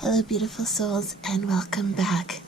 Hello beautiful souls and welcome back.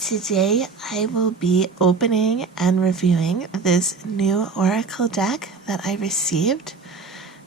Today I will be opening and reviewing this new oracle deck that I received.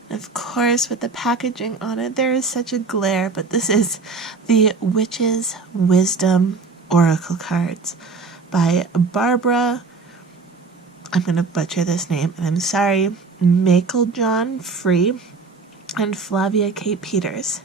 Of course, with the packaging on it there is such a glare, but this is the Witch's Wisdom Oracle cards by Barbara, I'm going to butcher this name and I'm sorry, Makeljohn Free and Flavia K. Peters.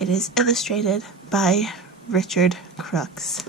It is illustrated by Richard Crooks.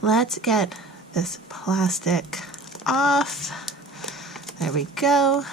Let's get this plastic off. There we go.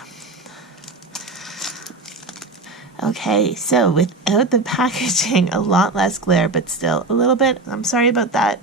Okay, so without the packaging, a lot less glare, but still a little bit. I'm sorry about that.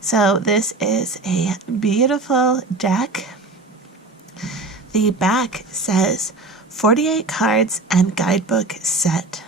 So this is a beautiful deck. The back says 48 cards and guidebook set.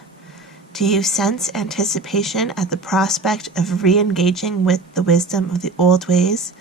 Do you sense anticipation at the prospect of re-engaging with the wisdom of the old ways?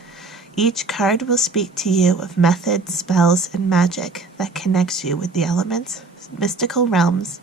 Each card will speak to you of methods, spells, and magic that connects you with the elements, mystical realms,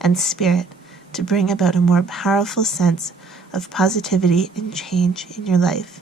and spirit to bring about a more powerful sense of positivity and change in your life.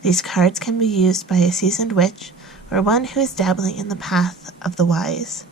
These cards can be used by a seasoned witch or one who is dabbling in the path of the wise.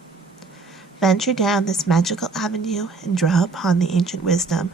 Venture down this magical avenue and draw upon the ancient wisdom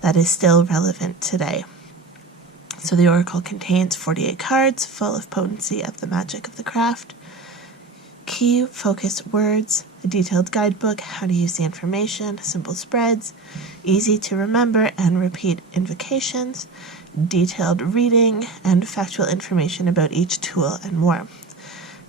that is still relevant today. So the oracle contains 48 cards full of potency of the magic of the craft, key focused words, a detailed guidebook, how to use the information, simple spreads, easy to remember and repeat invocations, detailed reading, and factual information about each tool and more.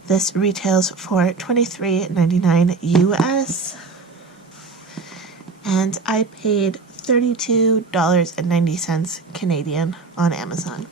This retails for $23.99 US, and I paid $32.90 Canadian on Amazon.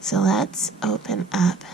So let's open up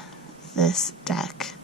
this deck.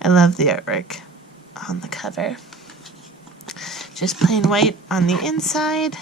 I love the artwork on the cover. Just plain white on the inside.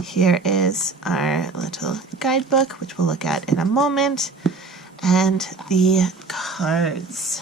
Here is our little guidebook, which we'll look at in a moment. And the cards.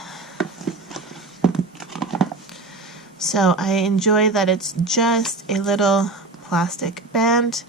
So I enjoy that it's just a little plastic band.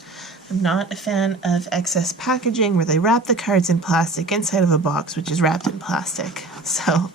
I'm not a fan of excess packaging where they wrap the cards in plastic inside of a box which is wrapped in plastic. So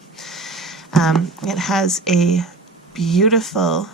it has a beautiful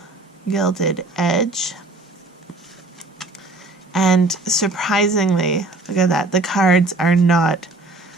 gilded edge. And surprisingly, look at that, the cards are not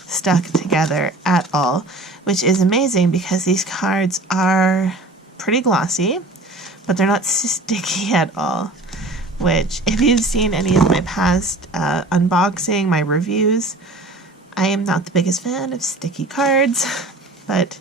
stuck together at all, which is amazing because these cards are pretty glossy, but they're not sticky at all, which if you've seen any of my past unboxing, my reviews, I am not the biggest fan of sticky cards, but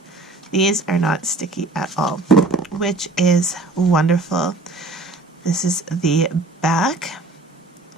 these are not sticky at all, which is wonderful. This is the back,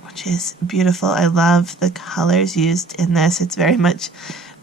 which is beautiful. I love the colors used in this. It's very much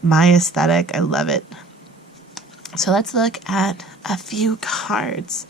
my aesthetic. I love it. So let's look at a few cards.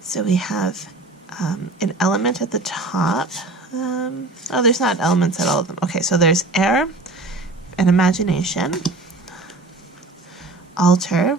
So we have an element at the top. There's not elements at all of them. Okay, so there's air and imagination, altar,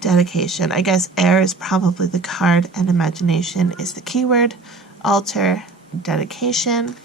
dedication. I guess air is probably the card and imagination is the keyword. Altar, dedication,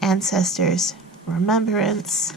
ancestors, remembrance,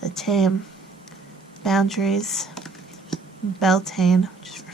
the tame, boundaries, Beltane, which is for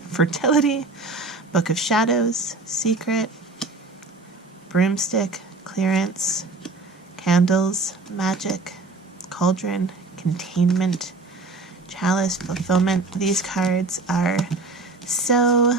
fertility, book of shadows, secret, broomstick, clearance, candles, magic, cauldron, containment, chalice, fulfillment. These cards are so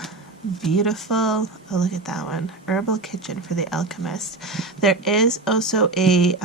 beautiful. Oh, look at that one. Herbal Kitchen for the Alchemist. There is also a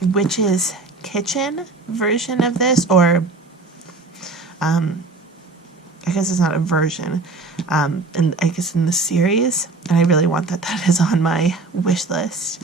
Witch's Kitchen version of this, or I guess it's not a version, and I guess in the series, and I really want that. That is on my wish list.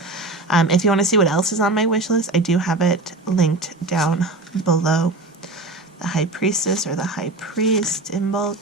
If you want to see what else is on my wish list, I do have it linked down below. The High Priestess or the High Priest in bulk.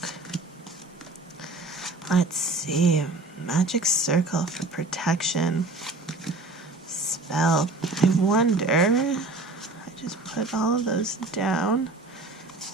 Let's see. Magic Circle for protection. Spell. I wonder. I just put all of those down.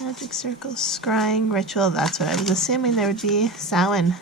Magic Circle, Scrying, Ritual. That's what I was assuming there would be. Samhain.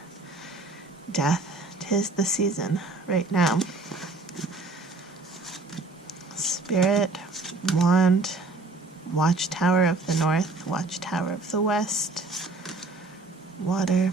Death, 'tis the season right now. Spirit, Wand, Watchtower of the North, Watchtower of the West, Water.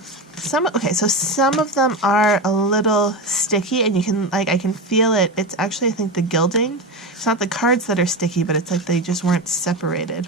Okay, so some of them are a little sticky, and you can, like, I can feel it. It's actually, I think, the gilding. It's not the cards that are sticky, but it's like they just weren't separated.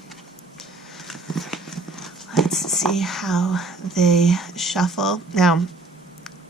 Let's see how they shuffle. Now,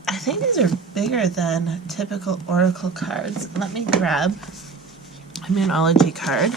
I think these are bigger than typical oracle cards. Let me grab a Moonology card.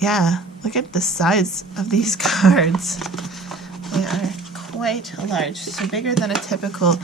Yeah, look at the size of these cards. They are quite large, so bigger than a typical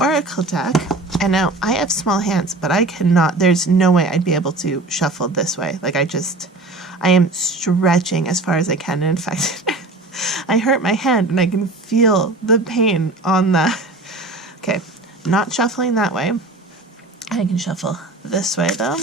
oracle deck. And now I have small hands, but I cannot, there's no way I'd be able to shuffle this way. Like, I am stretching as far as I can. And in fact, I hurt my hand and I can feel the pain on that. Okay, not shuffling that way. I can shuffle this way though.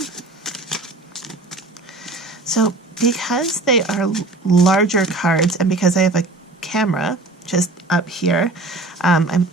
So because they are larger cards and because I have a camera just up here, I'm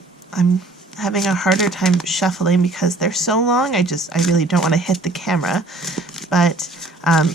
having a harder time shuffling because they're so long. I really don't want to hit the camera, but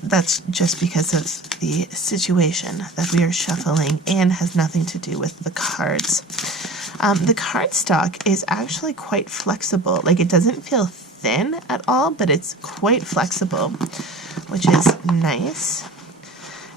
that's just because of the situation that we are shuffling and has nothing to do with the cards. The cardstock is actually quite flexible. Like, it doesn't feel thin at all, but it's quite flexible, which is nice.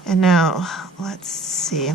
And now, let's see.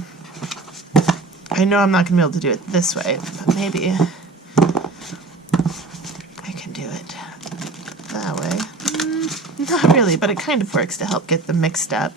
I know I'm not going to be able to do it this way, but maybe I can do it that way. Not really, but it kind of works to help get them mixed up.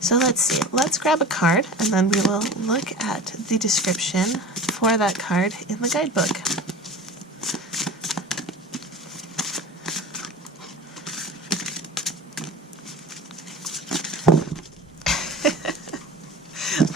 So let's see. Let's grab a card, and then we will look at the description for that card in the guidebook.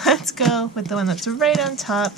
Let's go with the one that's right on top.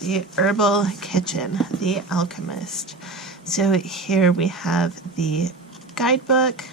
The Herbal Kitchen, the Alchemist. So here we have the guidebook.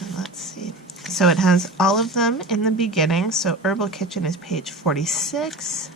And let's see. So it has all of them in the beginning. So Herbal Kitchen is page 46.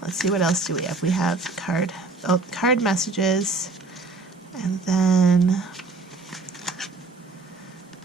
Let's see, what else do we have? We have card messages, and then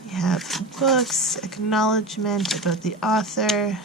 we have books, acknowledgement about the author.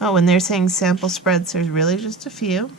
Oh, when they're saying sample spreads, there's really just a few.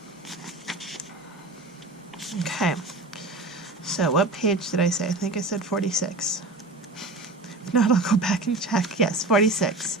Okay. So what page did I say? I think I said 46. If not, I'll go back and check. Yes, 46.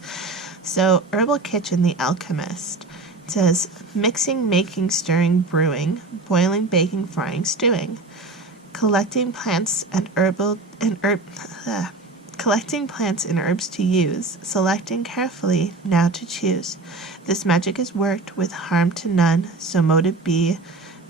So Herbal Kitchen, the Alchemist. It says mixing, making, stirring, brewing, boiling, baking, frying, stewing. Collecting plants and collecting plants and herbs to use, selecting carefully, now to choose. This magic is worked with harm to none, so mote it be,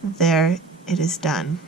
there it is done.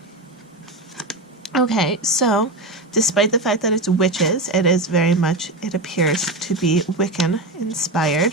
Okay, so despite the fact that it's witches, it is very much, it appears to be Wiccan inspired.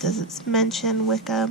Does it mention Wicca?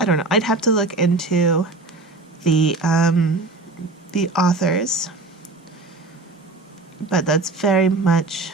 I don't know. I'd have to look into the authors, but that's very much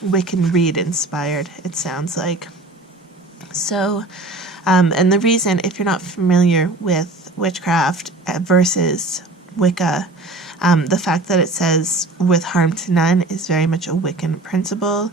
Wiccan Reed inspired, it sounds like. So, and the reason, if you're not familiar with witchcraft versus Wicca, the fact that it says with harm to none is very much a Wiccan principle.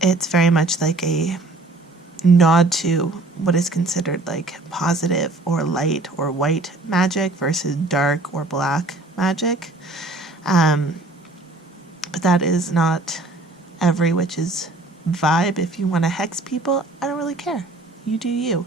It's very much like a nod to what is considered like positive or light or white magic versus dark or black magic. But that is not every witch's vibe. If you want to hex people, I don't really care. You do you.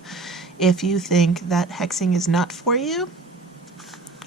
If you think that hexing is not for you,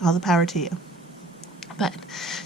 all the power to you. But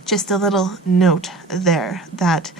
just a little note there that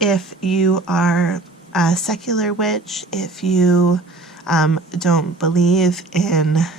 if you are a secular witch, if you don't believe in, I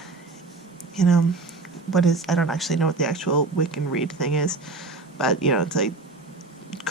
don't actually know what the actual Wiccan Reed thing is, but, it's like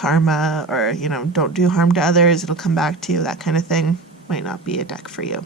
karma, or, you know, don't do harm to others, it'll come back to you, that kind of thing, might not be a deck for you.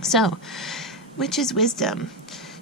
So, Witch's Wisdom.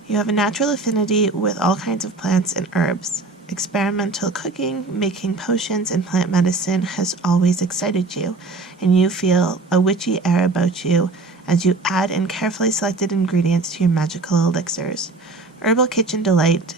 You have a natural affinity with all kinds of plants and herbs. Experimental cooking, making potions, and plant medicine has always excited you, and you feel a witchy air about you as you add in carefully selected ingredients to your magical elixirs. Herbal kitchen delights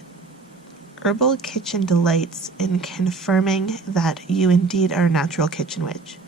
in confirming that you indeed are a natural kitchen witch.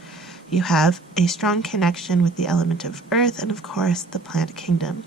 You have a strong connection with the element of earth and, of course, the plant kingdom.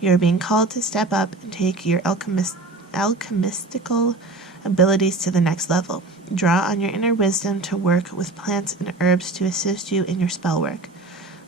You are being called to step up and take your alchemistical abilities to the next level. Draw on your inner wisdom to work with plants and herbs to assist you in your spell work.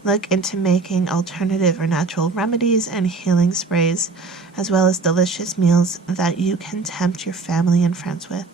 Look into making alternative or natural remedies and healing sprays, as well as delicious meals that you can tempt your family and friends with.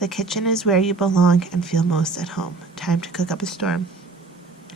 The kitchen is where you belong and feel most at home. Time to cook up a storm.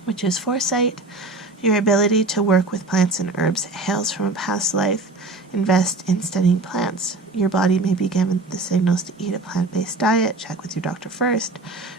Which is foresight. Your ability to work with plants and herbs hails from a past life. Invest in studying plants. Your body may be given the signals to eat a plant-based diet. Check with your doctor first.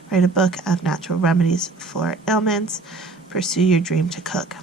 Write a book of natural remedies for ailments. Pursue your dream to cook.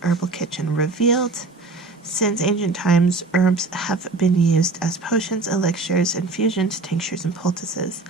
Herbal kitchen revealed. Since ancient times, herbs have been used as potions, elixirs, infusions, tinctures, and poultices.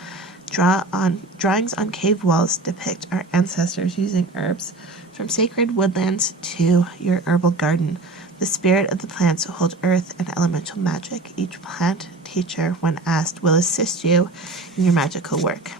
Drawings on cave walls depict our ancestors using herbs, from sacred woodlands to your herbal garden. The spirit of the plants hold earth and elemental magic. Each plant teacher, when asked, will assist you in your magical work.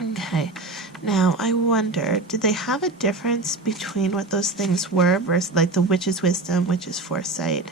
Okay, now I wonder, did they have a difference between what those things were versus like the Witch's Wisdom, Witch's Foresight?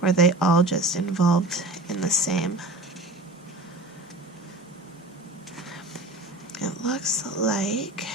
Or are they all just involved in the same? It looks like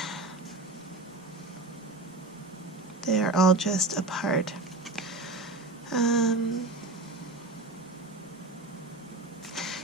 they are all just a part.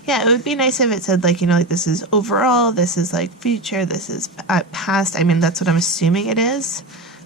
Yeah, it would be nice if it said, like, you know, like this is overall, this is like future, this is past. I mean, that's what I'm assuming it is,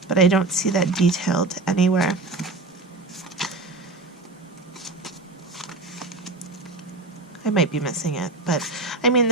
but I don't see that detailed anywhere. I might be missing it, but I mean,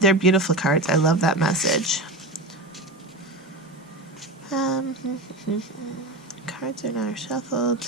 they're beautiful cards. I love that message. Cards are now shuffled.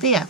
But yeah,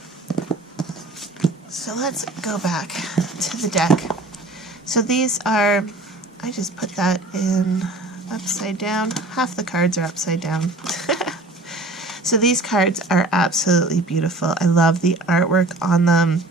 so let's go back to the deck. So these are, I just put that in upside down. Half the cards are upside down. So these cards are absolutely beautiful. I love the artwork on them.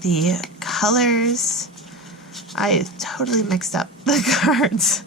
The colors, I totally mixed up the cards,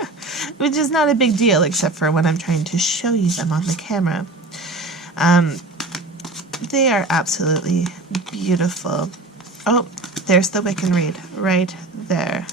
which is not a big deal except for when I'm trying to show you them on the camera. They are absolutely beautiful. Oh, there's the Wiccan read right there.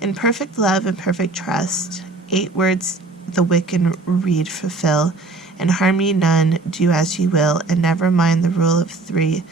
In perfect love and perfect trust, 8 words the Wiccan read fulfill. In harmony none, do as ye will, and never mind the rule of 3.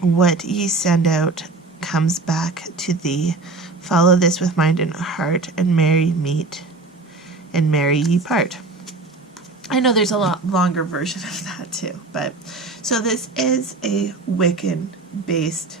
What ye send out comes back to thee. Follow this with mind and heart, and merry meet, and merry ye part. I know there's a lot longer version of that too, but so this is a Wiccan-based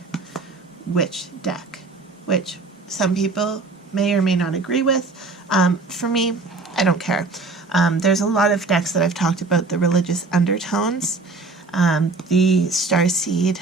witch deck, which some people may or may not agree with. For me, I don't care. There's a lot of decks that I've talked about the religious undertones. The Starseed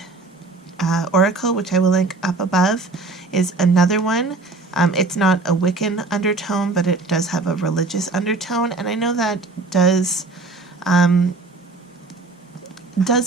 Oracle, which I will link up above, is another one. It's not a Wiccan undertone, but it does have a religious undertone, and I know that does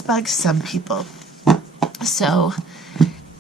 bug some people. So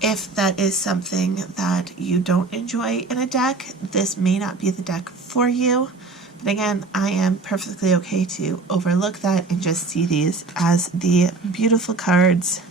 if that is something that you don't enjoy in a deck, this may not be the deck for you. But again, I am perfectly okay to overlook that and just see these as the beautiful cards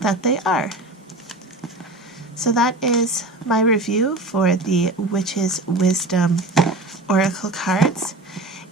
that they are. So that is my review for the Witch's Wisdom Oracle cards.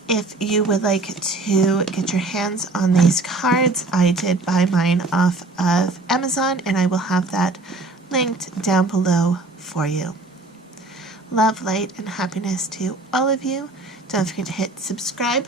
If you would like to get your hands on these cards, I did buy mine off of Amazon, and I will have that linked down below for you. Love, light, and happiness to all of you. Don't forget to hit subscribe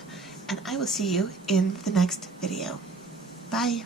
and I will see you in the next video. Bye!